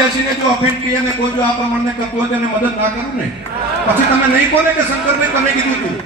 બેસીને જો અફેન્ટી અને કોઈ જો આ પ્રમાણે કરતું હોય તેને મદદ ના કરું ને, પછી તમે નહીં કોને કે શંકરભાઈ તમે કીધું હતું.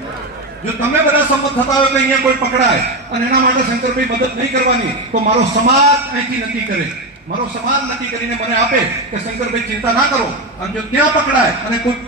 જો તમે બધા સંમત થતા હોય કે અહીંયા કોઈ પકડાય અને એના માટે શંકરભાઈ મદદ નહીં કરવાની, તો મારો સમાજ અહીંથી નક્કી કરે, મારો સમાજ નક્કી કરીને મને આપે કે શંકરભાઈ ચિંતા ના કરો, અને જો ત્યાં પકડાય અને કોઈ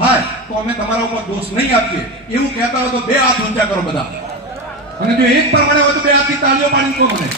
થાય તો અમે તમારા ઉપર દોષ નહીં આપીએ એવું કહેતા હોય તો 2 હાથ ઊંચા કરો બધા. અને જો એક પ્રમાણે હોય તો 2 હાથથી તાળીઓ પાડી કહો મને.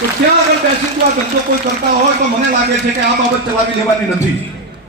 તો ત્યાં આગળ બેસી આ ધંધો કોઈ કરતા હોય તો મને લાગે છે કે આ બાબત ચલાવી લેવાની નથી.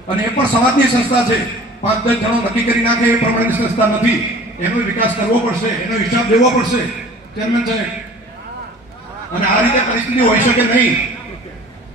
અને એ પણ સમાજની સંસ્થા છે, 5-10 જણો નક્કી કરી નાખે એ પ્રમાણેની સંસ્થા નથી. એનો વિકાસ કરવો પડશે, એનો હિસાબ દેવો પડશે ચેરમેન સાહેબ. અને આ રીતે પરિસ્થિતિ હોઈ શકે નહીં.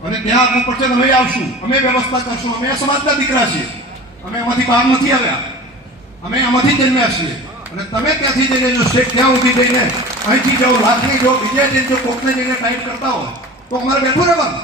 અને ત્યાં આપવું પડશે, અમે આવશું, અમે વ્યવસ્થા કરશું. અમે સમાજના દીકરા છીએ, અમે આમાંથી બહાર નથી આવ્યા, અમે આમાંથી જન્મ્યા છીએ. અને તમે ત્યાંથી જઈને જો શેખ ત્યાં ઉભી જઈને અહીંથી જાઓ લાખની જો બીજે જઈને જો કોકને જઈને ટાઈપ કરતા હોય તો અમારે બેઠું રહેવાનું.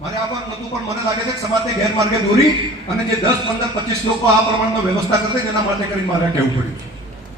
મારે આવવાનું નતું, પણ મને લાગે છે કે સમાજને ગેરમાર્ગે દોરી અને જે 10-15-25 લોકો આ પ્રમાણમાં વ્યવસ્થા કરશે તેના માટે કરી મારે કહેવું પડ્યું છે.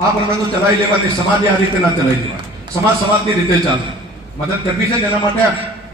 આ પ્રમાણે તો ચલાવી લેવાની, સમાજે આ રીતે ના ચલાવી લેવાની. સમાજ સમાજની રીતે ચાલે. મદદ કરવી છે જેના માટે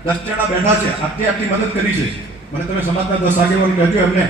10 જણા બેઠા છે, આટલી મદદ કરી છે. મને તમે સમાજના 10 આગેવાનો કહેજો, એમને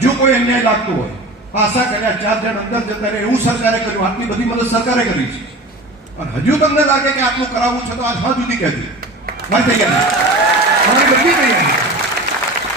હજુ કોઈ અન્યાય લાગતું હોય, આશા કર્યા 4 જણ અંદર જતા રહે એવું સરકારે કર્યું, આટલી બધી મદદ સરકારે કરી છે. અને હજુ તમને લાગે કે આટલું કરાવવું છે તો આજ હા જુદી કહેજો મારી તૈયારી, અમારી બધી તૈયારી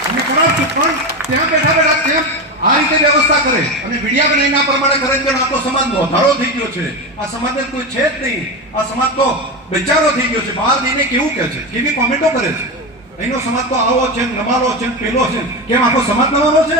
અમે કરાવશું. પણ ત્યાં બેઠા ત્યાં આ રીતે વ્યવસ્થા કરે અને મીડિયા બનાવીને આ પ્રમાણે કરે છે. આપણો સમાજ વધારો થઈ ગયો છે, આ સમાજને કોઈ છે જ નહીં. આ સમાજ તો બેચારો થઈ ગયો છે. બહાર જઈને કેવું કહે છે, કેવી કોમેન્ટો કરે છે, અહીંનો સમાજ તો આવો છે, નમાલો છે, પેલો છે. કેમ આખો સમાજ નમાલો છે?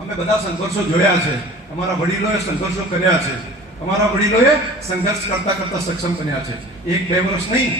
અમે બધા સંઘર્ષો જોયા છે, અમારા વડીલોએ સંઘર્ષો કર્યા છે, અમારા વડીલોએ સંઘર્ષ કરતા કરતા સક્ષમ બન્યા છે. 1-2 વર્ષ નહીં,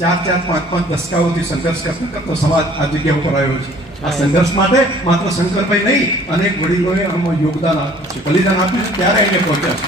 4-5 દશકાઓથી સંઘર્ષ કરતા કરતા સમાજ આ જગ્યા ઉપર આવ્યો છે. આ સંઘર્ષ માટે માત્ર શંકરભાઈ નહીં, અનેક વડીલોએ આમાં યોગદાન આપ્યું છે, બલિદાન આપ્યું છે, ત્યારે અહીંયા પહોંચ્યા છે.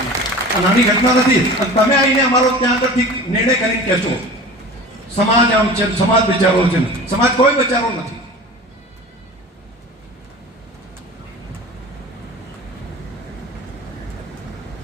આ નાની ઘટના નથી. અને તમે આવીને અમારો ત્યાં આગળથી નિર્ણય કરીને કહેશો સમાજ આમ છે, સમાજ વિચારો છે. સમાજ કોઈ વિચારો નથી.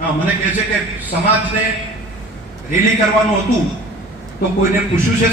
હા, મને કહે છે કે સમાજને રેલી કરવાનું હતું તો કોઈને પૂછ્યું છે?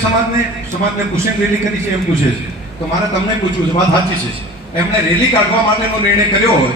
સમાજને પૂછીને રેલી કરી છે એમ પૂછે છે. તો મારે તમને પૂછવું છે, વાત સાચી છે. એમણે રેલી કાઢવા માટેનો નિર્ણય કર્યો હોય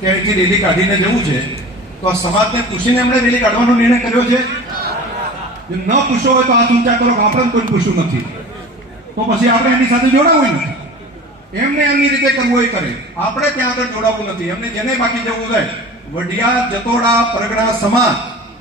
કે અહીંથી રેલી કાઢીને જવું છે, તો આ સમાજને પૂછીને એમણે રેલી કાઢવાનો નિર્ણય કર્યો છે? ન પૂછ્યો હોય તો હાથ ઊંચા કરો કે આપણે કોઈ પૂછ્યું નથી, તો પછી આપણે એની સાથે જોડાવું નથી. એમને એમની રીતે કરવું હોય કરે, આપણે ત્યાં આગળ જોડાવવું નથી. એમને જેને બાકી જવું હોય, વડિયા જતોડા પરગણા સમાજ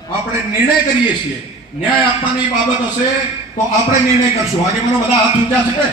આપણે નિર્ણય કરીએ છીએ. ન્યાય આપવાની બાબત હશે તો આપણે નિર્ણય કરશું. આજે મને બધા હાથ ઊંચા છે,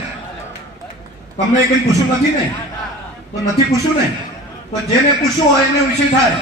તમને કંઈ પૂછ્યું નથી ને? તો નથી પૂછ્યું ને, તો જેને પૂછવું હોય એને વિષય થાય.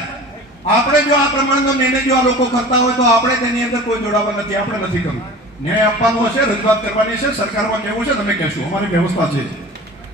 આપણે જો આ પ્રમાણનો નિર્ણય જો આ લોકો કરતા હોય તો આપણે તેની અંદર કોઈ જોડાવા નથી, આપણે નથી કરવું. ન્યાય આપવાનો હશે, રજૂઆત કરવાની છે, સરકારમાં કહેવું છે, તમે કહેશું, અમારી વ્યવસ્થા છે.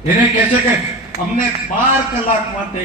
એને કહે છે કે અમને 12 કલાક માટે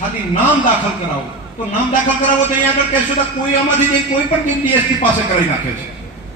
ખાલી નામ દાખલ કરાવો, તો નામ દાખલ કરાવો તો અહીંયા આગળ કહેશો તો કોઈ આમાંથી કોઈ પણ ડીએસપી પાસે કરી નાખે છે.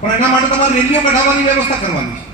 પણ એના માટે તમારે રેલીઓ કઢાવવાની વ્યવસ્થા કરવાની છે,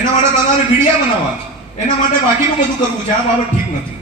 એના માટે તમારે મીડિયા બનાવવા છે, એના માટે બાકીનું બધું કરવું છે. આ બાબત ઠીક નથી.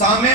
સામે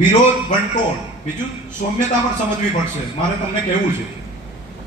વિરોધ વંટોળ, બીજું સૌમ્યતા પણ સમજવી પડશે. મારે તમને કહેવું છે,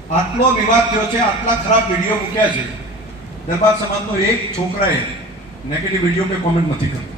આટલો વિવાદ થયો છે, આટલા ખરાબ વિડીયો મૂક્યા છે. દરબાર સમાજનો એક છોકરાએ નેગેટિવ વિડીયો કે કોમેન્ટ નથી કર્યો.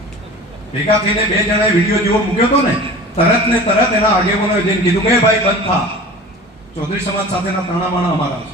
ભેગા થઈને 2 જણાએ વિડીયો જેવો મૂક્યો હતો ને, તરત એના આગેવાનોએ જઈને કીધું કે ભાઈ બંધ થા, ચૌધરી સમાજ સાથેના તાણાવાણા અમારા છે.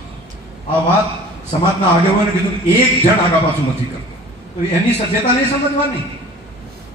આ વાત સમાજના આગેવાનોએ કીધું, એક જણ આગા પાછું નથી કરતો. તો એની સભ્યતા નહીં સમજવાની,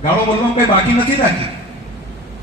ગાળો બોલવામાં કઈ બાકી નથી રાખી.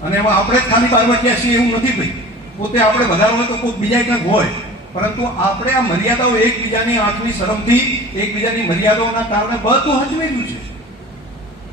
અને એમાં આપણે જ ખાલી 12 વાગ્યા છીએ એવું નથી ભાઈ. પોતે આપણે વધારે હોય તો કોઈ બીજા કંઈક હોય, પરંતુ આપણે આ મર્યાદાઓ એકબીજાની આંખની શરમથી, એકબીજાની મર્યાદાઓના કારણે બધું હચવાયેલું છે.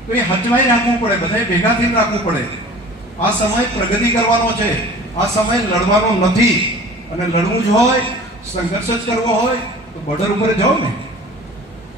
તો એ હચવાઈ રાખવું પડે, બધાએ ભેગા થઈને રાખવું પડે. આ સમય પ્રગતિ કરવાનો છે, આ સમય લડવાનો નથી. અને લડવું જ હોય, સંઘર્ષ જ કરવો હોય તો બોર્ડર ઉપર જાઓ ને,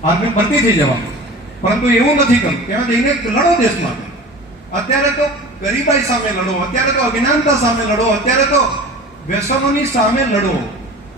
આર્મી ભરતી થઈ જવાનું. પરંતુ એવું નથી કરવું, ત્યાં જઈને લડો દેશ માટે. અત્યારે તો ગરીબાઈ સામે લડો, અત્યારે તો અજ્ઞાનતા સામે લડો, અત્યારે તો વ્યસનોની સામે લડો,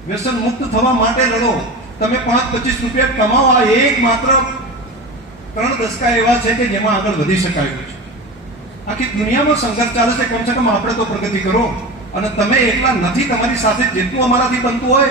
વ્યસન મુક્ત થવા માટે લડો. તમે 5-25 રૂપિયા કમાવો, આ એક માત્ર 3 દશકા એવા છે કે જેમાં આગળ વધી શકાય છે. આખી દુનિયામાં સંઘર્ષ ચાલે છે, કમસે કમ આપણે તો પ્રગતિ કરો. અને તમે એકલા નથી, તમારી સાથે જેટલું અમારાથી બનતું હોય,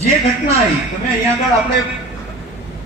જે ઘટના આવી, તમે અહીંયા આગળ આપણે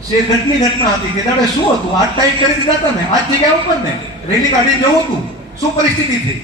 શેરગઢની ઘટના હતી. તે દાડે શું હતું? આજ ટાઈટ કરી દીધા હતા ને, આજ જગ્યા ઉપર ને રેલી કાઢી જવું હતું. શું પરિસ્થિતિ થઈ?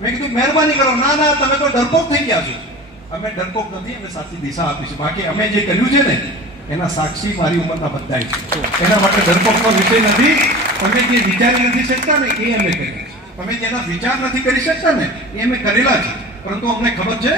મેં કીધું મહેરબાની કરો. ના ના, તમે તો ડરપોક થઈ ગયા છો. અમે ડરપોક નથી, અમે સાચી દિશા આપીશું. બાકી અમે જે કર્યું છે ને એના સાક્ષી મારી ઉંમરના બધા છે. એના માટે ડરપોકનો વિષય નથી. તમે જે વિચારી નથી શકતા ને એ અમે કરીએ. તમે જેના વિચાર નથી કરી શકતા ને એ અમે કરેલા છે. પરંતુ અમને ખબર છે,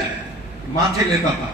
માથે લેતા હતા,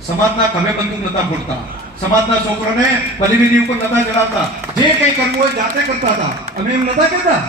સમાજના ખભે બંદૂક નતા ફોડતા, સમાજના છોકરાને બલિવેદી ઉપર નતા ચડાવતા. જે કંઈ કરવું હોય જાતે કરતા હતા. અમે એમ નતા કહેતા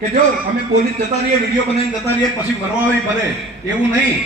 કે જો અમે પોલીસ જતા રહીએ, વિડીયો બનાવીને જતા રહીએ, પછી મરવા આવી ભરે, એવું નહીં.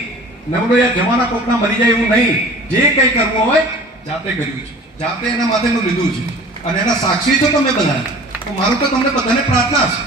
નવડો યા જવાના કોકના મરી જાય એવું નહીં. જે કંઈ કરવું હોય જાતે કર્યું છે, જાતે એના માટેનું લીધું છે અને એના સાક્ષી છો તમે બધા. તો મારું તો તમને બધાને પ્રાર્થના છે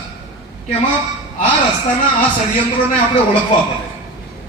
કે એમાં આ રસ્તાના આ ષડયંત્રોને આપણે ઓળખવા પડે.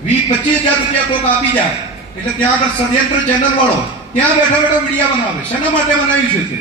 20-25 હજાર રૂપિયા કોક આપી જાય એટલે ત્યાં આગળ ષડયંત્ર ચેનલ વાળો ત્યાં બેઠો બેઠો વિડીયો બનાવે. શેના માટે બનાવ્યું છે તે?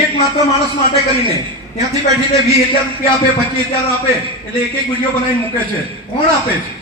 એક માત્ર માણસ માટે કરીને ત્યાંથી બેઠીને 20,000 રૂપિયા આપે, 25,000 આપે એટલે એક એક વિડીયો બનાવીને મૂકે છે. કોણ આપે છે?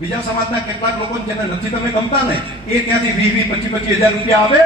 બીજા સમાજના કેટલાક લોકો જેને નથી તમે ગમતા ને એ ત્યાંથી 20-25 રૂપિયા આવે.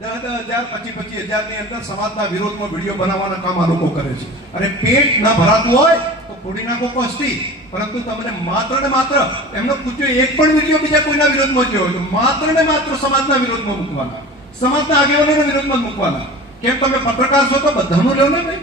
10,000, 25,000 ની અંદર સમાજના વિરોધમાં વિડીયો બનાવવાના કામ આ લોકો કરે છે. અને પેટ ન ભરાતું હોય તો ફોડી નાખો કોસ્તી. પરંતુ તમને માત્ર ને માત્ર એમનો પૂછ્યો એક પણ વિડીયો બીજા કોઈના વિરોધમાં જોયો તો માત્ર ને માત્ર સમાજના વિરોધમાં મૂકવાના, સમાજના આગેવાનોના વિરોધમાં મૂકવાના. કેમ તમે પત્રકાર છો તો બધાનું લો ને ભાઈ,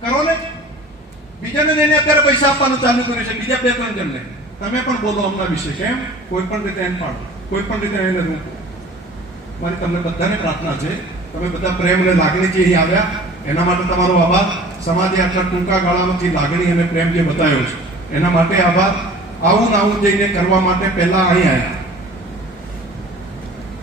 કરો ને. બીજાને લઈને અત્યારે પૈસા આપવાનું ચાલુ કર્યું છે, બીજા 2-3 જણને. તમે પણ બોલો હમણાં વિશે. કેમ? કોઈ પણ રીતે એમ પાડો, કોઈ પણ રીતે એને રોકો. મારી તમને બધાને પ્રાર્થના છે, તમે બધા પ્રેમ અને લાગણીથી અહીં આવ્યા એના માટે તમારો આભાર. સમાજે આટલા ટૂંકા ગાળામાંથી લાગણી અને પ્રેમ જે બતાવ્યો છે એના માટે આભાર. આવું ને આવું જઈને કરવા માટે પહેલા અહીં આવ્યા,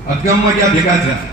અદગમમાં ગયા, ભેગા થયા,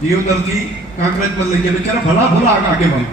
દિયોદરથી કાંકરેજ પર લઈ ગયા. બિચારા ભલા ભલા આગેવાન.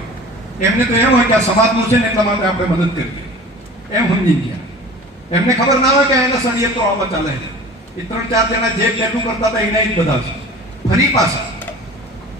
એમને તો એમ હોય કે આ સમાજનું છે ને એટલા માટે આપણે મદદ કરીએ એમ સમજી ગયા. એમને ખબર ના હોય કે એના ષડયંત્રો આવા ચાલે છે. એ 3-4 જણા જે પહેલું કરતા હતા એના જ બધા છે. ફરી પાછા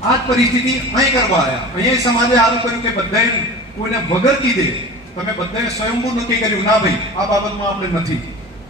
આ જ પરિસ્થિતિ અહીં કરવા આવ્યા. અહીંયા સમાજે સારું કર્યું કે બધાએ કોઈને વગર કીધે તમે બધાએ સ્વયંભૂ નક્કી કર્યું, ના ભાઈ આ બાબતમાં આપણે નથી.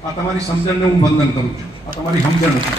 આ તમારી સમજણને હું વંદન કરું છું. આ તમારી સમજણ નથી.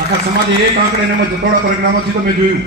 આખા સમાજે એક આંકડે એમાં જતોડા પરગણામાંથી તમે જોયું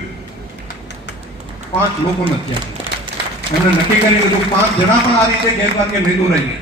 5 લોકો નથી આપ્યા. એમણે નક્કી કરી લીધું 5 જણા પણ આ રીતે ગેરમાર્ગે નહીં દોરાઈને.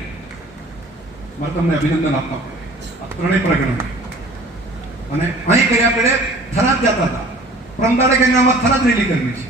મારે તમને અભિનંદન આપવા પડે. આ 3 પરગણા અને અહીં કર્યા પેડે થરાદ જતા હતા. પ્રમદાડે કહીને આમાં થરાદ રેલી કરવી છે.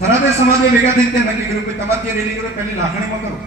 થરાદે સમાજે ભેગા થઈને ત્યાં નક્કી કર્યું કે તમારે ત્યાં રેલી કરો પહેલી લાખણીમાં કરો.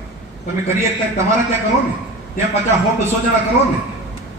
તમે કરી એક તમારે ત્યાં કરો ને, ત્યાં 50-100-200 જણા કરો ને,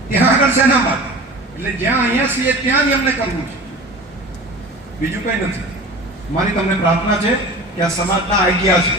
ત્યાં આગળ શેના માટે? એટલે જ્યાં અહીંયા છીએ ત્યાં જ એમને કરવું છે, બીજું કઈ નથી. મારી તમને પ્રાર્થના છે કે આ સમાજના આજ્ઞા છે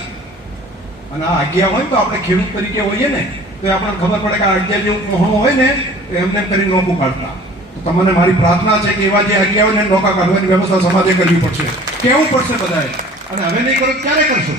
અને આ આજ્ઞા હોય તો આપણે ખેડૂત તરીકે હોઈએ ને તો આપણને ખબર પડે કે આ આજ્ઞા જેવું મોહણું હોય ને તો એમને કરી નોકું કાઢતા. તો તમને મારી પ્રાર્થના છે કે એવા જે આજ્ઞા હોય ને નોકા કાઢવાની વ્યવસ્થા સમાજે કરવી પડશે, કેવું પડશે બધાએ. અને હવે નહીં કરો ક્યારે કરશો?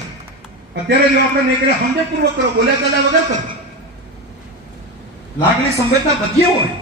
અત્યારે જો આપણે નહીં કરીએ સમજણપૂર્વક કરો, બોલ્યા ચાલ્યા વગર કરો. લાગણી સંવેદના બધી હોય,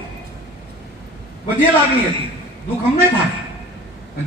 બધી લાગણી હતી, દુઃખ અમને થાય.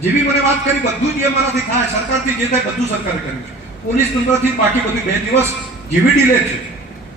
જેવી મને વાત કરી બધું જ અમારાથી થાય, સરકારથી જે થાય બધું સરકારે કર્યું છે. પોલીસ તંત્રથી બાકી બધું 2 દિવસ જેવી ડીલે છે.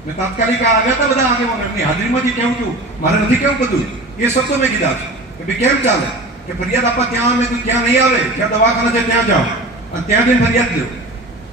મેં તાત્કાલિક આવ્યા હતા બધા આગેવાનો, એમની હાજરીમાંથી કેવું છું, મારે નથી કેવું બધું એ શબ્દો મેં કીધા છે કે ભાઈ કેમ ચાલે કે ફરિયાદ આપવા ત્યાં આવે તું ત્યાં નહીં આવે, ત્યાં દવાખાના છે ત્યાં જાઓ અને ત્યાં જઈને ફરિયાદ લો.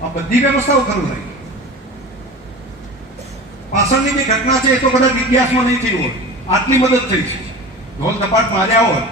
આ બધી વ્યવસ્થાઓ ખરું રહી. પાછળની જે ઘટના છે એ તો કદાચ ઇતિહાસમાં નહીં થઈ હોય. આટલી મદદ થઈ છે, ઢોલ ધપાટ માર્યા હોય,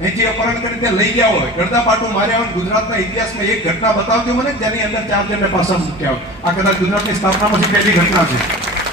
અહીંથી અપહરણ કરી ત્યાં લઈ ગયા હોય, ગરદા પાટું માર્યા હોય. ગુજરાતના ઇતિહાસમાં એક ઘટના બતાવજો મને જેની અંદર 4 જણને પાછા મૂક્યા હોય. આ કદાચ ગુજરાતની સ્થાપનામાંથી પહેલી ઘટના છે.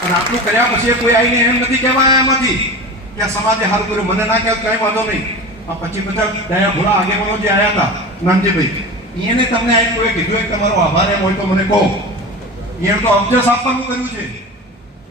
અને આટલું કર્યા પછી કોઈ આવીને એમ નથી કહેવાય એમાંથી કે સમાજે સારું કર્યું. મને ના કહેવાય કઈ વાંધો નહીં. આ 25-50 દયા ભોળા આગેવાનો જે આવ્યા હતા નાનજીભાઈ, એને તમને આ કોઈ કીધું કે તમારો આભાર એમ હોય તો મને કહો. એને તો અબજસ આપવાનું કર્યું છે,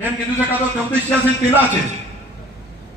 એમ કીધું છે કાં તો 14 પેલા છે.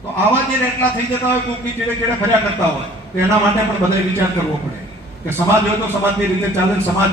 તો આવા જે એટલા થઈ જતા હોય, કોકની ચેડે ચેડે ફર્યા કરતા હોય, તો એના માટે પણ બધાએ વિચાર કરવો પડે કે સમાજ હોય તો સમાજની રીતે ચાલે. સમાજ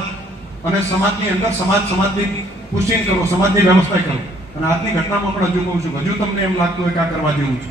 અને સમાજની અંદર સમાજની પુશિંગ કરો, સમાજની વ્યવસ્થા કરો. અને આજની ઘટનામાં પણ હજુ કહું છું, હજુ તમને એમ લાગતું હોય કે આ કરવા જેવું છે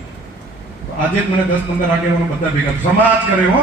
તો આજે જ મને 10-15 આગેવાનો બધા ભેગા સમાજ કરે હો,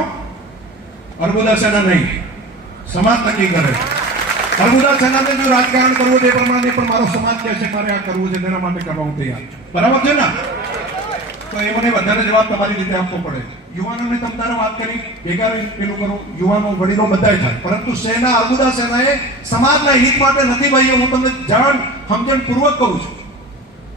અર્બુદા સેના નહીં, સમાજ નક્કી કરે. અર્બુદા સેનાને જો રાજકારણ કરવું તે પ્રમાણે પણ મારો સમાજ કહે છે મારે આ કરવું છે તેના માટે કરવા હું તૈયાર છું. બરાબર છે ને? તો તો એ મને વધારે જવાબ તમારી રીતે આપવો પડે. યુવાનોને તમ તારે વાત કરી ભેગા રહીને પેલું કરો, યુવાનો વડીલો બધાય થાય, પરંતુ સેના અર્બુદા સેનાએ સમાજના હિત માટે નથી. ભાઈઓ, હું તમને સમજણ પૂર્વક કહું છું,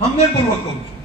સમજણપૂર્વક કહું છું.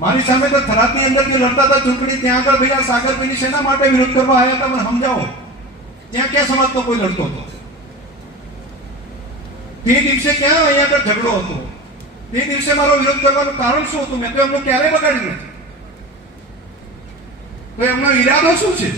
મારી સામે તો થરાદની અંદર જે લડતા હતા ચૂંટણી, ત્યાં આગળ ભાઈ આ સાગરભાઈની શેના માટે વિરોધ કરવા આવ્યા હતા, મને સમજાવો. ત્યાં ક્યાં સમાજનો કોઈ લડતો હતો? તે દિવસે ક્યાં અહીંયા આગળ ઝઘડો હતો? તે દિવસે મારો વિરોધ કરવાનું કારણ શું હતું? મેં તો એમનો ક્યારેય બગાડ્યું નથી. તો એમનો ઈરાદો શું છે?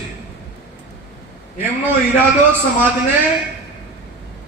એમનો ઈરાદો સમાજને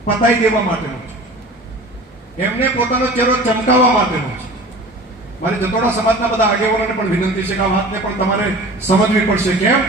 પતાઈ દેવા માટેનો છે, એમને પોતાનો ચહેરો ચમકાવવા માટેનો છે. મારી જતોડા સમાજના બધા આગેવાનોને પણ વિનંતી છે કે આ વાતને પણ તમારે સમજવી પડશે. કેમ?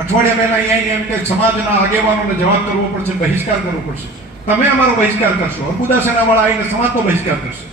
અઠવાડિયા પહેલા અહીંયા એમ કે સમાજના આગેવાનોને જવાબ કરવો પડશે, બહિષ્કાર કરવો પડશે. તમે અમારો બહિષ્કાર કરશો, અર્બુદા સેનાવાળા આવીને સમાજનો બહિષ્કાર કરશે.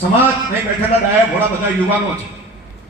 સમાજ નહીં બેઠેલા ડાયા ભોળા બધા યુવાનો છે,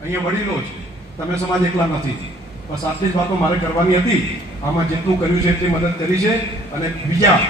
અહીંયા વડીલો છે, તમે સમાજ એકલા નથી. બસ આટલી જ વાતો મારે કરવાની હતી. આમાં જેટલું કર્યું છે એટલી મદદ કરી છે. અને બીજા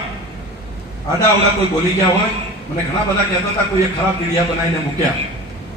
આડા અવડા કોઈ બોલી ગયા હોય, મને ઘણા બધા કહેતા હતા કોઈએ ખરાબ વિડીયા બનાવીને મૂક્યા,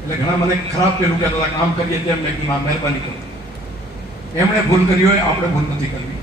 એટલે ઘણા મને ખરાબ પેલું કહેતા હતા કામ કરીએ તેમ મેં કીધું મહેરબાની કરો. એમણે ભૂલ કરી હોય, આપણે ભૂલ નથી કરવી.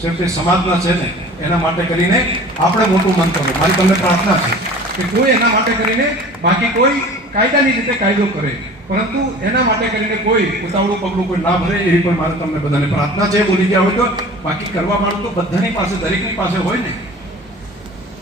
સેફટી સમાજના છે ને, એના માટે કરીને આપણે મોટું મન કરો. મારી તમને પ્રાર્થના છે કે કોઈ એના માટે કરીને, બાકી કોઈ કાયદાની રીતે કાયદો કરે, પરંતુ એના માટે કરીને કોઈ ઉતાવળું પગલું કોઈ ના ભરે, એવી પણ મારે તમને બધાને પ્રાર્થના છે. બોલી ગયા હોય તો બાકી કરવા માંડું તો બધાની પાસે, દરેકની પાસે હોય ને.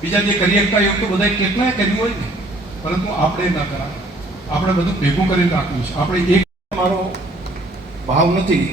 બીજા જે કરી શકતા એવું તો બધા કેટલાય કર્યું હોય ને, પરંતુ આપણે ના કરાય. આપણે બધું ભેગું કરીને રાખવું છે. આપણે એક મારો ભાવ નથી,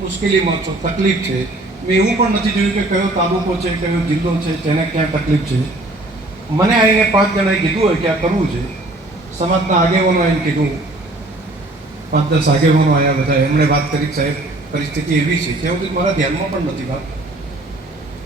મુશ્કેલીમાં છો, તકલીફ છે. મેં એવું પણ નથી જોયું કે કયો તાલુકો છે, કયો જિલ્લો છે, જેને ક્યાં તકલીફ છે. મને આવીને 5 જણાએ કીધું હોય કે આ કરવું છે. સમાજના આગેવાનો આવીને કીધું, 5-10 આગેવાનો આવ્યા બધા, એમણે વાત કરી સાહેબ પરિસ્થિતિ એવી છે. ત્યાં સુધી મારા ધ્યાનમાં પણ નથી વાત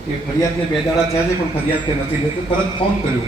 કે ફરિયાદને 2 દાડા થયા છે પણ ફરિયાદ કે નથી લેતો. તરત ફોન કર્યો,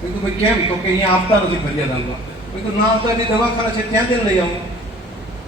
મેં કીધું ભાઈ કેમ? તો કે અહીંયા આપતા નથી ફરિયાદ હાલવા. મેં કીધું ના આવતા એટલે દવાખાના છે ત્યાં જ લઈ આવું.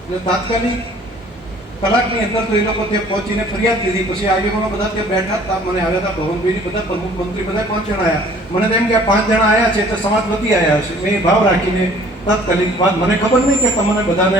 એટલે તાત્કાલિક કલાકની અંદર તો એ લોકો ત્યાં પહોંચીને ફરિયાદ લીધી. પછી આગેવાનો બધા ત્યાં બેઠા હતા, મને આવ્યા હતા ભવનભાઈ, બધા પ્રમુખ મંત્રી બધા 5 જણા આવ્યા. મને તો એમ કે 5 જણા આવ્યા છે તો સમાજ વધી આવ્યા છે. મેં ભાવ રાખીને તાત્કાલિક વાત, મને ખબર નહીં કે તમને બધાને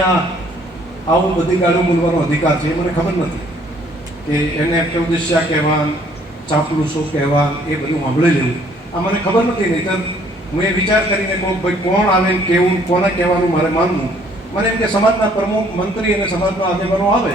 આવું બધી ગાળો બોલવાનો અધિકાર છે, એ મને ખબર નથી કે એને ઉદ્દેશ્ય કહેવા, ચાપલુસો કહેવા, એ બધું સાંભળી લેવું આ મને ખબર નથી. નહીં તો હું એ વિચાર કરીને કહું ભાઈ કોણ આવે કેવું, કોને કહેવાનું મારે માનવું. મને એમ કે સમાજના પ્રમુખ મંત્રી અને સમાજના આગેવાનો આવે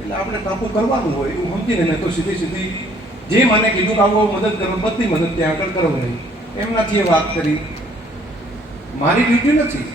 એટલે આપણે કાપું કરવાનું હોય એવું સમજીને મેં તો સીધી જે મને કીધું કે આવું મદદ કરો, બધી મદદ ત્યાં આગળ કરવાની. એમનાથી એ વાત કરી. મારી ડ્યુટી નથી.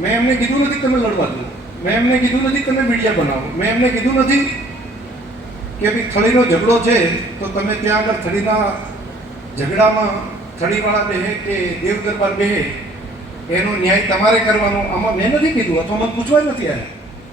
મેં એમને કીધું નથી તમે લડવા દો, મેં એમને કીધું નથી તમે મીડિયા બનાવો, મેં એમને કીધું નથી કે ભાઈ થળીનો ઝઘડો છે તો તમે ત્યાં આગળ થળીના ઝઘડામાં થળીવાળા બેહે કે દેવ દરબાર બેહે એનો ન્યાય તમારે કરવાનો. આમાં મેં નથી કીધું, અથવા મને પૂછવા જ નથી આવ્યા.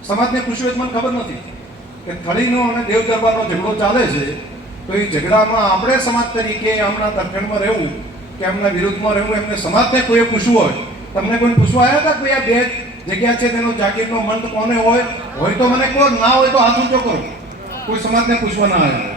સમાજને પૂછવું જ મને ખબર નથી કે થળીનો અને દેવ દરબારનો ઝઘડો ચાલે છે તો એ ઝઘડામાં આપણે સમાજ તરીકે હમણાં તરફેણમાં રહેવું કે એમના વિરુદ્ધમાં રહેવું, એમને સમાજને કોઈએ પૂછવું હોય. તમને કોઈ પૂછવા આવ્યા હતા કોઈ આ 2 જગ્યા છે તેનો જાગીરનો મંત કોને હોય તો મને કહો, ના હોય તો હાથ ઊંચો કરો. કોઈ સમાજને પૂછવા ના આવ્યા,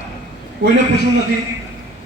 કોઈને પૂછવું નથી.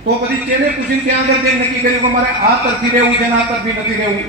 તો પછી તેને પૂછીને ત્યાં આગળ તે નક્કી કર્યું કે મારે આ તરફી રહેવું છે ને આ તરફી નથી રહેવું.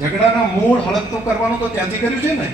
ઝઘડાનો મૂળ હળગતો કરવાનું તો ત્યાંથી કર્યું છે ને.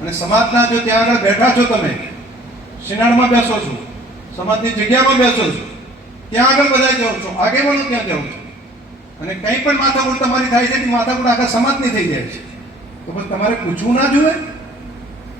અને સમાજના જો ત્યાં આગળ બેઠા છો, તમે સિનાળમાં બેસો છો, સમાજની જગ્યામાં બેસો છો, ત્યાં આગળ બધા જાઓ છો, આગેવાનો ત્યાં જાઓ છો, અને કંઈ પણ માથાકૂટ તમારી થાય છે માથાકૂટ આખા સમાજની થઈ જાય છે. તો પછી તમારે પૂછવું ના જોઈએ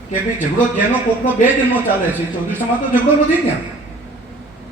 કે ભાઈ ઝઘડો જેનો કોકનો 2 જણનો ચાલે છે, ચૌધરી સમાજ તો ઝઘડો નથી. ત્યાં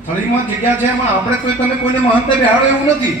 થળીમાં જગ્યા છે, એમાં આપણે કોઈ તમે કોઈને મહંતે બેહાડો એવું નથી.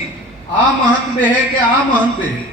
આ મહંત બેહે કે આ મહંત બેહે,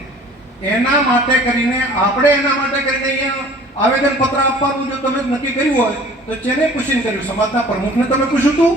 એના માટે કરીને આપણે એના માટે કરીને અહીંયા આવેદન પત્ર આપવાનું જો તમે નક્કી કર્યું હોય તો જેને પૂછીને કર્યું. સમાજના પ્રમુખને તમે પૂછ્યું હતું,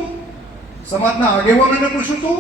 સમાજના આગેવાનોને પૂછ્યું હતું,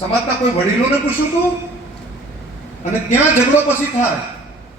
સમાજના કોઈ વડીલોને પૂછ્યું હતું, અને ત્યાં ઝઘડો પછી થાય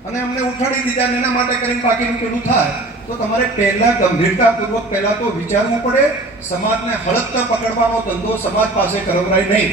અને અમને ઉઠાડી દીધા ને એના માટે કરીને બાકીનું પેલું થાય તો તમારે પહેલા ગંભીરતાપૂર્વક પહેલા તો વિચારવું પડે. સમાજને હળગતા પકડવાનો ધંધો સમાજ પાસે કરવરાય નહીં.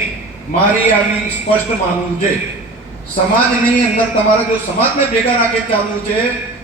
મારી આવી સ્પષ્ટ માનવું છે. સમાજની અંદર તમારે જો સમાજને ભેગા રાખી ચાલવું છે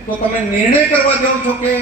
તો તમે નિર્ણય કરવા જાઓ છો કે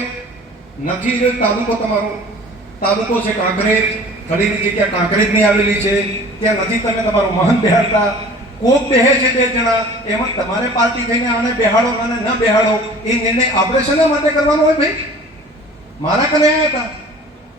નથી જો તાલુકો, તમારો તાલુકો છે કાંકરેજ, થળીની જગ્યા કાંકરેજની આવેલી છે, ત્યાં નથી તમે તમારો મહંત બેહાડતા, કોક બેહે છે 2 જણા, એમાં તમારે પાર્ટી થઈને આને બેહાડો અને ન બેહાડો એ નિર્ણય આપણે શેના માટે કરવાનો હોય ભાઈ? મારા કને આવ્યા હતા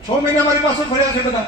6 મહિના મારી પાસે ફર્યા છે બધા.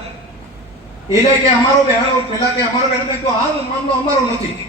એટલે કે અમારો બેહાડો, પેલા કે અમારો બેહાડો, તો આ મામલો અમારો નથી.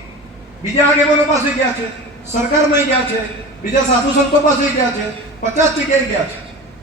બીજા આગેવાનો પાસે ગયા છે, સરકારમાં ગયા છે, બીજા સાધુ સંતો પાસે ગયા છે, 50 જગ્યાએ ગયા છે.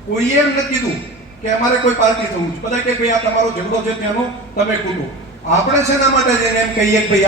કોઈએ એમ નથી કીધું કે અમારે કોઈ પાર્ટી થવું છે. બધા કે ભાઈ આ તમારો ઝઘડો છે ત્યાંનો તમે કૂદો. આપણે શેના માટે જઈને એમ કહીએ કે ભાઈ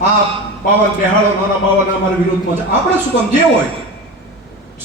આ બાવન બેહાડો, નાના બાવન અમારા વિરુદ્ધમાં છે? આપણે શું કામ? જે હોય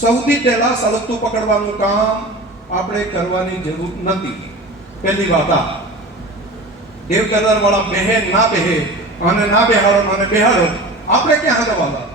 સૌથી પહેલા સળગતું પકડવાનું કામ આપણે કરવાની જરૂર નથી. પહેલી વાત આ દેવકદર વાળા બેહે ના બેહે અને ના બેહાડો અને બેહાડો, આપણે ક્યાં હગાવાલા?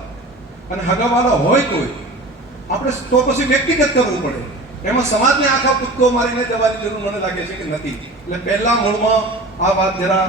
અને હગાવાલા હોય તો આપણે તો પછી વ્યક્તિગત કરવું પડે. એમાં સમાજને આખા કૂદકો મારીને જવાની જરૂર મને લાગે છે કે નથી. એટલે પહેલા મૂળમાં આ વાત જરા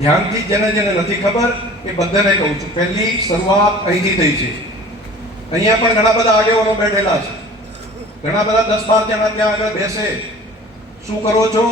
ધ્યાનથી, જેને નથી ખબર એ બધાને કહું છું, પહેલી શરૂઆત અહીંથી થઈ છે. અહીંયા પણ ઘણા બધા આગેવાનો બેઠેલા છે, ઘણા બધા 10-12 જણા ત્યાં આગળ બેસે, શું કરો છો?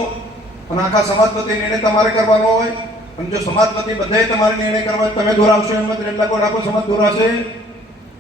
અને આખા સમાજ વતી નિર્ણય તમારે કરવાનો હોય. અને જો સમાજ વતી બધાએ તમારે નિર્ણય કરવા હોય, તમે દોરાવશો એમ એટલા કોઈ આખો સમાજ દોરાશે,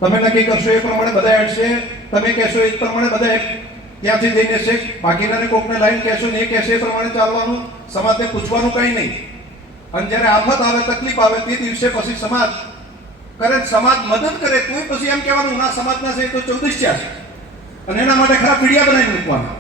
તમે નક્કી કરશો એ પ્રમાણે બધા હેડશે, તમે કહેશો એ પ્રમાણે બધા ત્યાંથી જઈને છે. બાકીનાને કોકને લાઈન કહેશો ને એ કહેશે એ પ્રમાણે ચાલવાનું, સમાજને પૂછવાનું કંઈ નહીં. અને જ્યારે આફત આવે, તકલીફ આવે તે દિવસે પછી સમાજ કરે, સમાજ મદદ કરે, કોઈ પછી એમ કહેવાનું ના સમાજના છે તો 14 છે અને એના માટે ખરાબ પીડિયા બનાવી મૂકવાના.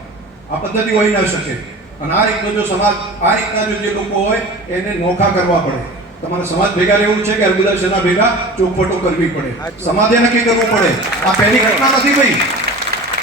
આ પદ્ધતિ હોઈ ન શકે. અને આ રીતનો જો સમાજ, આ રીતના જો જે લોકો હોય એને નોખા કરવા પડે. તમારે સમાજ ભેગા રહેવું છે કે અરબુદા સેના ભેગા ચોખવટો કરવી પડે, સમાજે નક્કી કરવું પડે. આ પહેલી ઘટના નથી ભાઈ,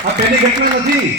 આ પહેલી ઘટના નથી,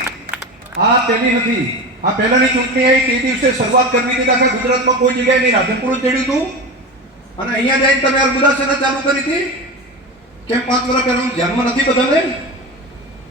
આ પહેલી નથી. આ પહેલાની ચૂંટણી આવી તે દિવસે શરૂઆત કરવી હતી. આખા ગુજરાતમાં કોઈ જગ્યાએ નહીં, રાધનપુર જ ચડ્યું હતું. અને અહીંયા જઈને તમે અરબુદા સેના ચાલુ કરી હતી. કેમ 5 વર્ષ પહેલા જન્મ નથી બધાને?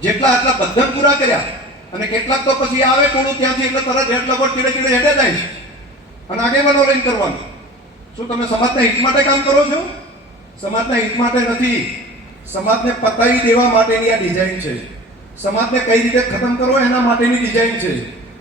જેટલા આટલા બધા પૂરા કર્યા. અને કેટલાક તો પછી આવે કોણું ત્યાંથી એટલે તરત હેડ લગોટ ચીડે ચીડે હેડે જાય છે. અને આગેવાનો લઈને કરવાનું. શું તમે સમાજના હિત માટે કામ કરો છો? સમાજના હિત માટે નથી, સમાજને પતાવી દેવા માટેની આ ડિઝાઇન છે. સમાજને કઈ રીતે ખતમ કરો એના માટેની ડિઝાઇન છે.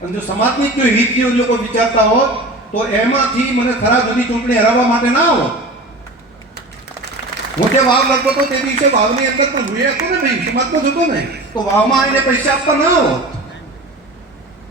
અને જો સમાજની જો હિત જે લોકો વિચારતા હોત તો એમાંથી મને ખરા જુદી ચૂંટણી હરાવવા માટે ના આવો. હું જે વાવ લડતો હતો તે દિવસે વાવની અંદર પણ જોઈએ હતો ને ભાઈ, સમાજનો જ હતો ને, તો વાવમાં આવીને પૈસા આપવા ના આવો.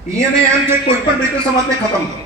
એને એમ છે કોઈ પણ રીતે સમાજને ખતમ કરો.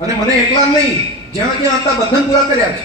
અને મને એકલા નહીં, જ્યાં જ્યાં હતા બધા પૂરા કર્યા છે.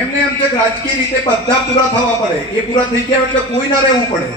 એમને એમ છે કે રાજકીય રીતે બધા પૂરા થવા પડે, એ પૂરા થઈ ગયા એટલે કોઈ ના રહેવું પડે.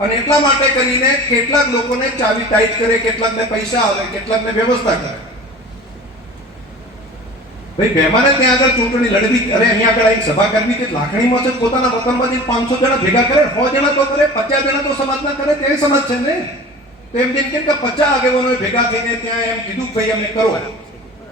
અને એટલા માટે કરીને કેટલાક લોકોને ચાવી ટાઈટ કરે, કેટલાકને પૈસા આવે, કેટલાકને વ્યવસ્થા કરે. ભાઈ બેમાને ત્યાં આગળ ચૂંટણી લડવી, અરે અહીંયા આગળ આવી સભા કરવી કે લાખણીમાં છે, પોતાના વતનમાંથી 500 જણા ભેગા કરે, 100 જણા તો કરે, 50 જણા તો સમાજના કરે, તે સમાજ છે ને. તો એમ જેમ કે 50 આગેવાનોએ ભેગા થઈને ત્યાં એમ કીધું ભાઈ અમે કરો,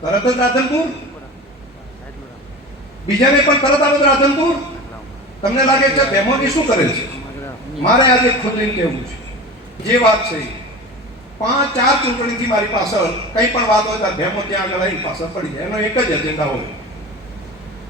તરત જ રાધનપુર. બીજાને પણ તરત આવે રાધનપુર. તમને લાગે છે બેમોની શું કરે છે? મારે આજે ખુદીને કહેવું છે જે વાત છે. 5-4 ચૂંટણીથી મારી પાછળ કંઈ પણ વાત હોય ત્યારે ભેમો ત્યાં આગળ આવીને પાછળ પડી જાય. એનો એક જ એજન્ડા હોય,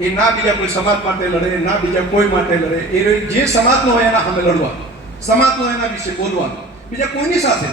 એ ના બીજા કોઈ સમાજ માટે લડે, ના બીજા કોઈ માટે લડે. એ જે સમાજનો હોય એના સામે લડવાનું, સમાજનો એના વિશે બોલવાનું, બીજા કોઈની સાથે.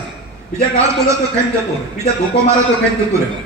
બીજા ગાળ બોલે તો ખાઈને જતો રહે, બીજા ધોકો મારે તો ખાઈને જતું રહે.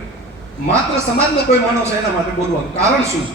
માત્ર સમાજનો કોઈ માણસ છે એના માટે બોલવાનું. કારણ શું?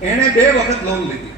એને 2 વખત લોન લીધી,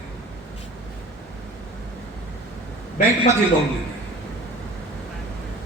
બેંકમાંથી લોન લીધી,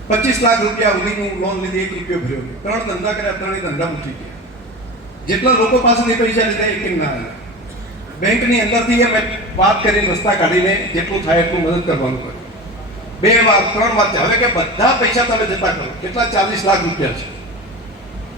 25 લાખ રૂપિયા સુધીનું લોન લીધી, 1 રૂપિયો ભર્યો નહીં. 3 ધંધા કર્યા, 3 ધંધા ઉઠી ગયા. જેટલા લોકો પાસેથી પૈસા લીધા એક ના આવ્યા. બેંકની અંદરથી મેં વાત કરીને રસ્તા કાઢીને જેટલું થાય એટલું મદદ કરવાનું કર્યું. 2 વાર 3 વાર. હવે કે બધા પૈસા તમે જતા કરો. કેટલા? 40 લાખ રૂપિયા છે.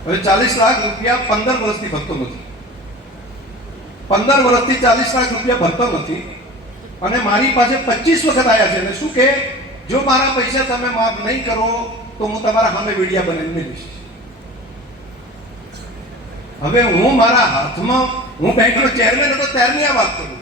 હવે 40 લાખ રૂપિયા 15 વર્ષથી ભરતો નથી. 15 વર્ષથી 40 લાખ રૂપિયા ભરતો નથી. અને મારી પાસે 25 વખત આવ્યા છે. અને શું કે જો મારા પૈસા તમે માફ નહીં કરો તો હું તમારા સામે વિડિયા બનાવીને મેળવીશ. હવે હું મારા હાથમાં, હું બેંકનો ચેરમેન હતો ત્યારની આ વાત કરું છું.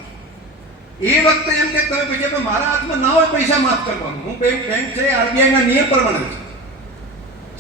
એ વખતે એમ કે તમે પૈસા, પણ મારા હાથમાં ના હોય પૈસા માફ કરવાનું. હું બેંક છે આરબીઆઈના નિયમ પ્રમાણે છે.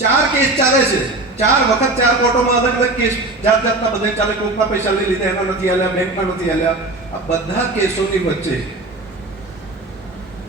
4 કેસ ચાલે છે, 4 વખત 4 કોર્ટોમાં અલગ અલગ કેસ જાતના બધે ચાલે. કોકના પૈસા લઈ લીધા, એના નથી હાલ્યા, બેંકના નથી હાલ્યા. આ બધા કેસોની વચ્ચે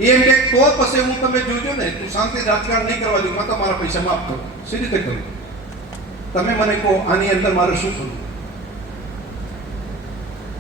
એમ કે તો પછી હું તમે જોજો ને, તું શાંતિ રાજકારણ નહીં કરવા દઉં, તમારા પૈસા માફ કરો. સી રીતે કરું? તમે મને કહો આની અંદર મારે શું કરવું?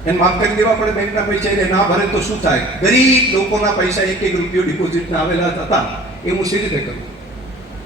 એને માફ કરી દેવા પડે બેંકના પૈસા, એટલે ના ભરે તો શું થાય? ગરીબ લોકોના પૈસા એક એક રૂપિયો ડિપોઝિટના આવેલા હતા, એ હું સી રીતે કરું?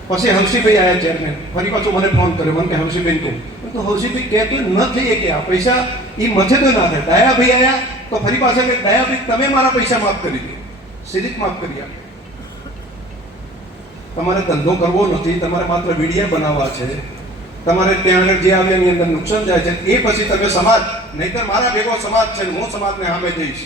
પછી હંસીભાઈ આવ્યા ચેરમેન, ફરી પાછું મને ફોન કર્યો, મને કે હંસીભાઈ કહું તો હંસીભાઈ કહેતું ન થઈએ કે આ પૈસા એ મથે તો ના થાય. દયાભાઈ આવ્યા તો ફરી પાછા કે દયાભાઈ તમે મારા પૈસા માફ કરી દો, સીધી માફ કરી આપે. તમારે ધંધો કરવો નથી, તમારે માત્ર વિડીયા બનાવવા છે. તમારે ત્યાં આગળ જે આવે એની અંદર નુકસાન જાય છે એ પછી તમે સમાજ, નહીતર મારા ભેગો સમાજ છે, હું સમાજને સામે જઈશ.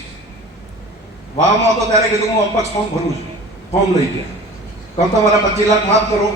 વાવમાં તો ત્યારે કીધું હું અપક્ષ ફોર્મ ભરું છું, ફોર્મ લઈ ગયા. કહું તો મારા 25 લાખ માફ કરો,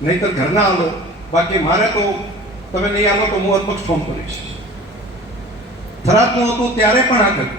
નહીતર ઘરના આલો, બાકી મારે તો તમે નહીં આલો તો હું અપક્ષ ફોર્મ કરીશ. થરાદનું હતું ત્યારે પણ આ કર્યું,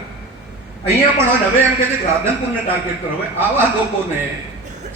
અહીંયા પણ હવે એમ કે છે કે રાધનપુરને ટાર્ગેટ કરો. હવે આવા લોકોને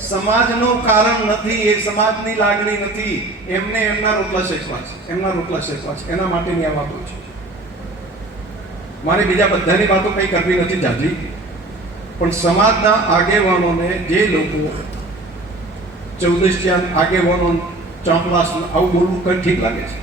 સમાજનું કારણ નથી, એ સમાજની લાગણી નથી, એમને એમના રોટલા શેકવા છે, એમના રોટલા શેકવા છે, એના માટેની આ વાતો છે. મારે બીજા બધાની વાતો કંઈ કરવી નથી જાજી, પણ સમાજના આગેવાનોને જે લોકો 14 આગેવાનો ચાંપલાસ આવું બોલવું કંઈ ઠીક લાગે છે?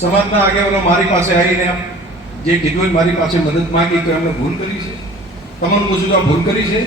સમાજના આગેવાનો મારી પાસે આવીને જે કીધું મારી પાસે મદદ માંગી તો એમને ભૂલ કરી છે? તમને પૂછું તો ભૂલ કરી છે?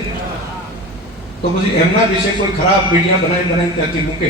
તો પછી એમના વિશે કોઈ ખરાબ મીડિયા બનાવીને ત્યાંથી મૂકે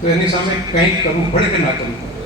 તો એની સામે કંઈક કરવું પડે કે ના કરવું પડે?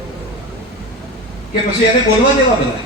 કે પછી એને બોલવા દેવા બધા?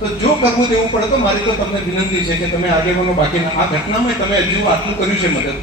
તો જો કરવું દેવું પડે તો મારી તો તમને વિનંતી છે કે તમે આગેવાનો બાકીના આ ઘટનામાં તમે હજુ આટલું કર્યું છે મદદ,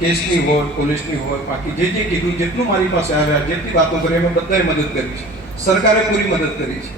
કેસની હોય, પોલીસની હોય, બાકી જે કીધું જેટલું મારી પાસે આવ્યા, જેટલી વાતો કરી એમાં બધાએ મદદ કરી છે. સરકારે પૂરી મદદ કરી છે.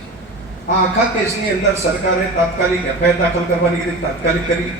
આ આખા કેસની અંદર સરકારે તાત્કાલિક એફઆઈઆર દાખલ કરવાની કીધી, તાત્કાલિક કરી.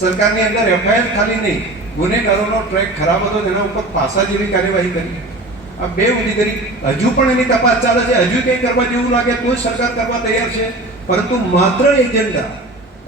સરકારની અંદર એફઆઈઆર ખાલી નહીં, ગુનેગારોનો ટ્રેક ખરાબ હતો તેના ઉપર પાસા જેવી કાર્યવાહી કરી. આ બે ઊંધી કરી. હજુ પણ એની તપાસ ચાલે છે. હજુ કંઈ કરવા જેવું લાગે તો સરકાર કરવા તૈયાર છે, પરંતુ માત્ર એજન્ડા,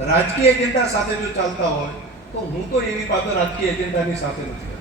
રાજકીય એજન્ડા સાથે જો ચાલતા હોય તો હું તો એવી બાબત રાજકીય એજન્ડાની સાથે નથી.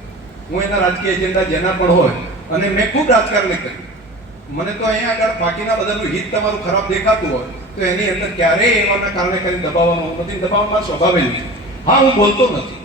હું એના રાજકીય એજન્ડા જેના પણ હોય, અને મેં ખૂબ રાજકારણ કર્યું, મને તો અહીંયા આગળ બાકીના બધાનું હિત તમારું ખરાબ દેખાતું હોય તો એની અંદર ક્યારેય એવાના કારણે કરી દબાવવાનું નથી. દબાવવાનો સ્વભાવ નથી. હા, હું બોલતો નથી,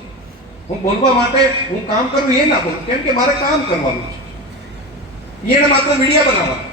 હું બોલવા માટે હું કામ કરું એ ના બોલું, કેમ કે મારે કામ કરવાનું છે. એને માત્ર મીડિયા બનાવવાનું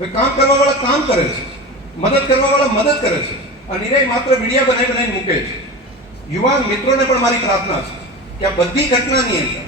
છે. કામ કરવા વાળા કામ કરે છે, મદદ કરવા વાળા મદદ કરે છે, અને એને માત્ર મીડિયા બનાવીને મૂકે છે. યુવાન મિત્રોને પણ મારી પ્રાર્થના છે કે આ બધી ઘટનાની અંદર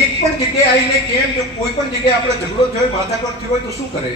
એક પણ જગ્યાએ આવીને કેમ, જો કોઈ પણ જગ્યાએ આપણે ઝઘડો થયો, માથાકૂટ થયો હોય તો શું કરે?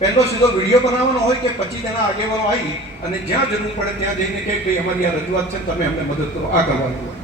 પહેલો સીધો વિડીયો બનાવવાનો હોય કે પછી તેના આગેવાનો આવી અને જ્યાં જરૂર પડે ત્યાં જઈને કે ભાઈ અમારી આ રજૂઆત છે, તમે અમને મદદ કરો, આ કરવાનું હોય.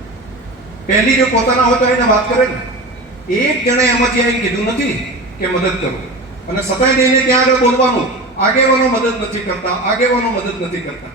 પહેલી જો પોતાના હોય તો એને વાત કરે ને. એક જણાએ એમાંથી આવીને કીધું નથી કે મદદ કરો, અને સતાય જઈને ત્યાં આગળ બોલવાનું આગેવાનો મદદ નથી કરતા, આગેવાનો મદદ નથી કરતા.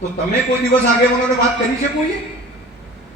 તો તમે કોઈ દિવસ આગેવાનોને વાત કરી છે કોઈ?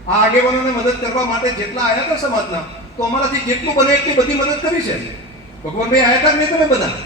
આ આગેવાનોને મદદ કરવા માટે જેટલા આવ્યા હતા સમાજના, તો અમારાથી જેટલું બને એટલી બધી મદદ કરી છે. ભગવાનભાઈ આવ્યા હતા નહીં તમે બધા,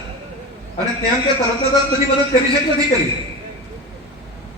અને ત્યાં કે તરત બધી મદદ કરી છે કે નથી કરી?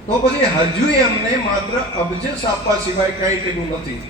તો પછી હજુ એમને માત્ર અબજસ આપવા સિવાય કઈ કીધું નથી.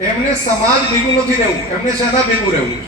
એમને સમાજ ભેગું નથી રહેવું, એમને સેના ભેગું રહેવું.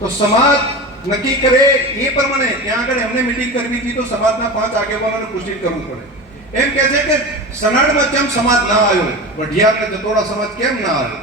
તો સમાજ નક્કી કરે એ પ્રમાણે ત્યાં આગળ એમને મિટિંગ કરવી હતી તો સમાજના 5 આગેવાનોને પુષ્ટિ કરવું પડે. એમ કહે છે કે સનાડમાં કેમ સમાજ ના આવ્યો, વઢિયાર કે જતોડા સમાજ કેમ ના આવ્યો?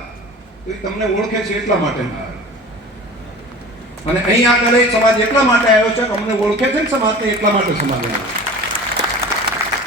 તો એ તમને ઓળખે છે એટલા માટે ના આવ્યો. અને અહીં આગળ સમાજ એટલા માટે આવ્યો છે કે અમને ઓળખે છે ને સમાજને, એટલા માટે સમાજ આવ્યો.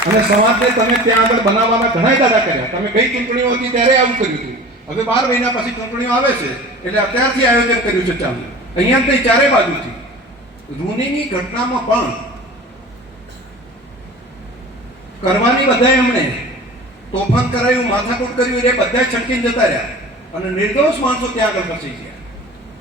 અને સમાજને તમે ત્યાં આગળ બનાવવાના ઘણા દાડા કર્યા. તમે કઈ ચૂંટણીઓ હતી ત્યારે આવું કર્યું હતું. હવે 12 મહિના પછી ચૂંટણીઓ આવે છે એટલે અત્યારથી આયોજન કર્યું છે ચાલુ. અહીંયા તો ચારે બાજુથી રૂનીની ઘટનામાં પણ કરવાની બધા એમણે તોફાન કરાયું, માથાકૂટ કર્યું, એ બધા છટકીને જતા રહ્યા, અને નિર્દોષ માણસો ત્યાં આગળ ફસી ગયા.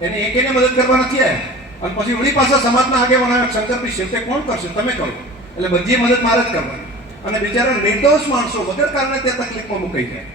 એને એકેને મદદ કરવા નથી આવ્યા. અને પછી વળી પાછા સમાજના આગેવાનો શંકરભાઈ શેઠે કોણ કરશે? તમે કરો. એટલે બધી મદદ મારે જ કરવાની. અને બિચારા નિર્દોષ માણસો વગર કારણે તે તકલીફમાં મુકાઈ જાય.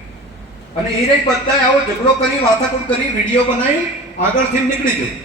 અને એ રહી બધા આવો ઝઘડો કરી, માથાકૂટ કરી, વિડીયો બનાવી આગળથી નીકળી જાય.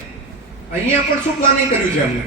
અહીંયા પણ શું પ્લાનિંગ કર્યું છે એમને?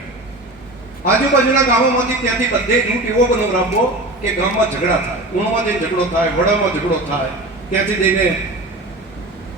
આજુબાજુના ગામોમાંથી ત્યાંથી બધે રૂટ એવો બનાવવો કે ગામમાં ઝઘડા થાય, ઊણમાં જઈને ઝઘડો થાય, વડામાં ઝઘડો થાય, ત્યાંથી જઈને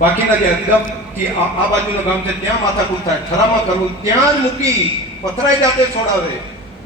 બાકીના જે અદબથી આ બાજુનું ગામ છે ત્યાં માથાકૂટ થાય, થરામાં કરવું, ત્યાં જ મૂકી પથરાઈ જાતે છોડાવે.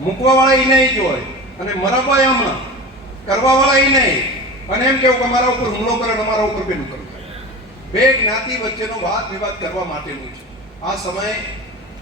મૂકવા વાળા એ નહીં જ હોય, અને મરાવવા હમણાં કરવા વાળા એ નહીં. અને એમ કેવું કે અમારા ઉપર હુમલો કરે, અમારા ઉપર પેલું કરવું. બે જ્ઞાતિ વચ્ચેનો વાદ વિવાદ કરવા માટેનું છે. આ સમય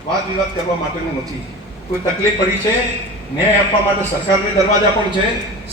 વાદ વિવાદ કરવા માટેનું નથી. કોઈ તકલીફ પડી છે ન્યાય આપવા માટે સરકારની દરવાજા પણ છે,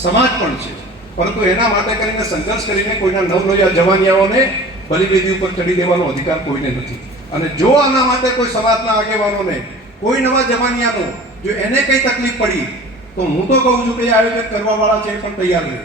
સમાજ પણ છે, પરંતુ એના માટે કરીને સંઘર્ષ કરીને કોઈના નવનોયા જવાનિયાઓને બલિવેદી ઉપર ચડી દેવાનો અધિકાર કોઈને નથી. અને જો આના માટે કોઈ સમાજના આગેવાનોને કોઈ નવા જવાનિયાનો જો એને કઈ તકલીફ પડી તો હું તો કહું છું કે આયોજન કરવા વાળા છે એ પણ તૈયાર રહે,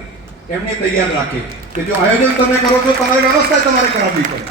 એમને તૈયાર રાખે કે જો આયોજન તમે કરો છો તમારી વ્યવસ્થા તમારે કરાવવી પડે.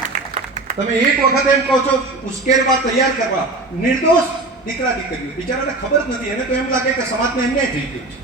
તમે એક વખત એમ કહો છો ઉશ્કેરવા તૈયાર કરવા, નિર્દોષ દીકરા દીકરીઓ બિચારાને ખબર જ નથી, એને તો એમ લાગે કે સમાજને અન્યાય થઈ ગયો છે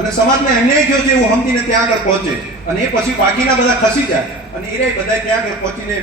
અને સમાજને અન્યાય થયો છે એવું સમજીને ત્યાં આગળ પહોંચે અને એ પછી બાકીના બધા ખસી જાય અને એ બધા ત્યાં આગળ પહોંચીને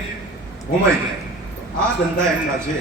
ઘુમાઈ જાય. આ ધંધા એમના છે.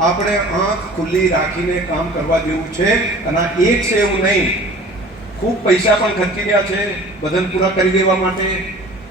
આપણે આંખ ખુલ્લી રાખીને કામ કરવા જેવું છે અને આ એક છે એવું નહીં, ખૂબ પૈસા પણ ખર્ચી રહ્યા છે બદન પૂરા કરી દેવા માટે.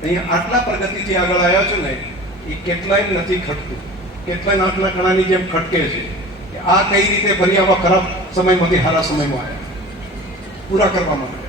અહીંયા આટલા પ્રગતિથી આગળ આવ્યા છે ને એ કેટલાય નથી ખટતું, કેટલાય નાકના કણાની જેમ ખટકે છે કે આ કઈ રીતે ફરી આવા ખરાબ સમયમાંથી સારા સમયમાં આવ્યા પૂરા કરવા માટે.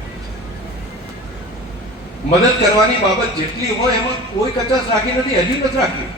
મદદ કરવાની બાબત જેટલી હોય એમાં કોઈ કચાશ રાખી નથી, હજી નથી રાખી,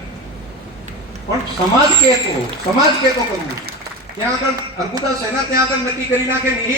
પણ સમાજ કહેતો કરવું. ત્યાં આગળ અર્બુદા સેના ત્યાં આગળ નક્કી કરી નાખે ને એ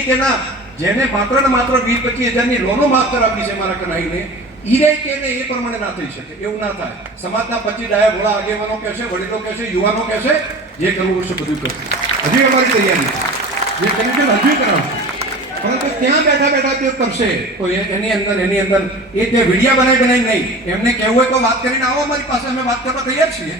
જેને માત્ર ને માત્ર 20-25 હજારની લોનો માફ કરાવી છે મારા કનાઈને ઈરે કે ને એ પ્રમાણે ના થઈ શકે, એવું ના થાય. સમાજના 25 ડાયા ભોળા આગેવાનો કહેશે, વડીલો કહેશે, યુવાનો કહેશે, જે કરવું હશે બધું કરશે. હજી અમારી તૈયારી જે કર્યું છે હજુ કરાવશે, પરંતુ ત્યાં બેઠા બેઠા તે કરશે તો એની અંદર એ જે વિડીયા બનાવી નહીં, એમને કહેવું હોય તો વાત કરીને આવો અમારી પાસે, અમે વાત કરવા તૈયાર છીએ.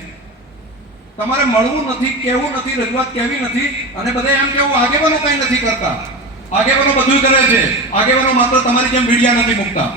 તમારે મળવું નથી, કહેવું નથી, રજૂઆત કહેવી નથી અને બધા એમ કેવું આગેવાનો કંઈ નથી કરતા. આગેવાનો બધું કરે છે. આગેવાનો માત્ર તમારી જેમ વિડીયા નથી મૂકતા.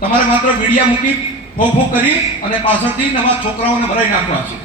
તમારે માત્ર વિડીયા મૂકી ફોફો કરી અને પાછળથી નવા છોકરાઓને ભરાઈ નાખવા છે.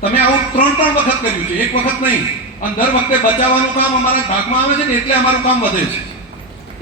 તમે આવું 3 વખત કર્યું છે, એક વખત નહીં. અને દર વખતે બચાવવાનું કામ અમારા ભાગમાં આવે છે ને એટલે અમારું કામ વધે છે.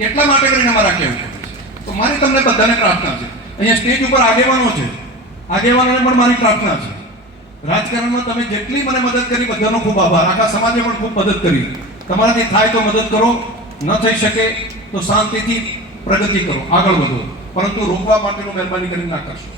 એટલા માટે કરીને અમારા કહેવું છે. તો મારી તમને બધાને પ્રાર્થના છે, અહીંયા સ્ટેજ ઉપર આગેવાનો છે, આગેવાનોને પણ મારી પ્રાર્થના છે. રાજકારણમાં તમે જેટલી મને મદદ કરી બધાનો ખૂબ આભાર. આખા સમાજે પણ ખૂબ મદદ કરી. તમારાથી થાય તો મદદ કરો, ન થઈ શકે તો શાંતિથી પ્રગતિ કરો, આગળ વધો, પરંતુ રોકવા માટેનું મહેરબાની કરીને ના કરશો.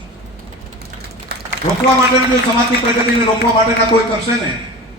રોકવા માટેનું જો સમાજની પ્રગતિને રોકવા માટેના કોઈ કરશે ને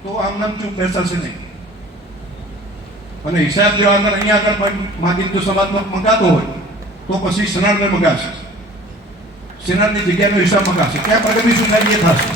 તો આમ નામ ચૂપ બેસાશે નહીં. અને હિસાબ જો આગળ અહીંયા આગળ માગી જો સમાજમાં મંગાતો હોય તો પછી સનાડને મગાશે, સેનાની જગ્યાનો હિસાબ મગાશે, ક્યાં પ્રગતિ શું થાય એ થશે.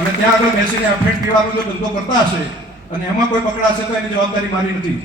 અને ત્યાં આગળ બેસીને અફેણ પીવાનો જો ધંધો કરતા હશે અને એમાં કોઈ પકડાશે તો એની જવાબદારી મારી નથી.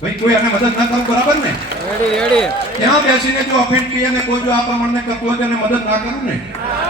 ભાઈ કોઈ આને મદદ ના કરું, બરાબર ને? ત્યાં બેસીને જો અફેણ પીએ ને કોઈ જો આ પ્રમાણે કરતો હોય તેને મદદ ના કરું ને,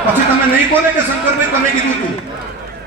પછી તમે નહીં કહો ને કે શંકરભાઈ તમે કીધું તું.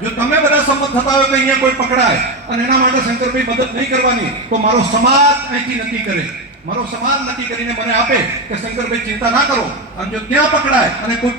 જો તમે બધા સંમત થતા હોય કે અહીંયા કોઈ પકડાય અને એના માટે શંકરભાઈ મદદ નહીં કરવાની તો મારો સમાજ અહીંથી નક્કી કરે, મારો સમાજ નક્કી કરીને મને આપે કે શંકરભાઈ ચિંતા ના કરો, અને જો ત્યાં પકડાય અને કોઈ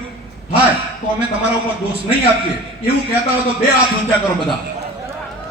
થાય તો અમે તમારા ઉપર દોષ નહીં આપીએ એવું કહેતા હોય તો 2 હાથ ઊંચા કરો બધા.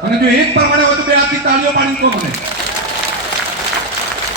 અને જો એક પ્રમાણે હોય તો 2 હાથથી તાળીઓ પાડી કહો મને.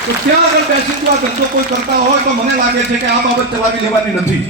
તો ત્યાં આગળ બેસી આ ધંધો કોઈ કરતા હોય તો મને લાગે છે કે આ બાબત ચલાવી લેવાની નથી.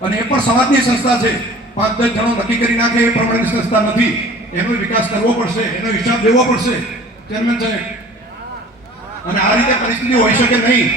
અને એ પણ સમાજની સંસ્થા છે, 5-10 જણો નક્કી કરી નાખે એ પ્રમાણેની સંસ્થા નથી. એનો વિકાસ કરવો પડશે, એનો હિસાબ લેવો પડશે ચેરમેન સાહેબ. અને આ રીતે પરિસ્થિતિ હોઈ શકે નહીં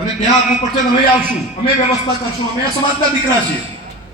અને ત્યાં આવવું પડશે. અમે આવશું, અમે વ્યવસ્થા કરશું. અમે આ સમાજના દીકરા છીએ,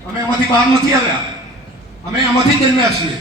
અમે આમાંથી બહાર નથી આવ્યા, અમે આમાંથી જન્મ્યા છીએ.